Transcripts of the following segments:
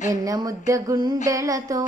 వెన్న ముద్ద గుండెలతో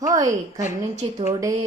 హోయ్ కన్నుంచి తోడే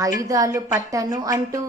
ఆయుధాలు పట్టను అంటూ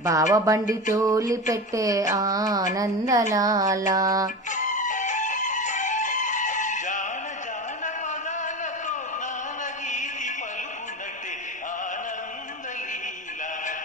బావబండి తోలి పెట్టే ఆనందలాల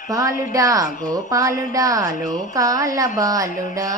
బాలుడా గోపాలుడా లోకాల బాలుడా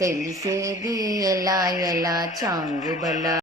తెలిసేది ఎలా ఎలా చాంగుబల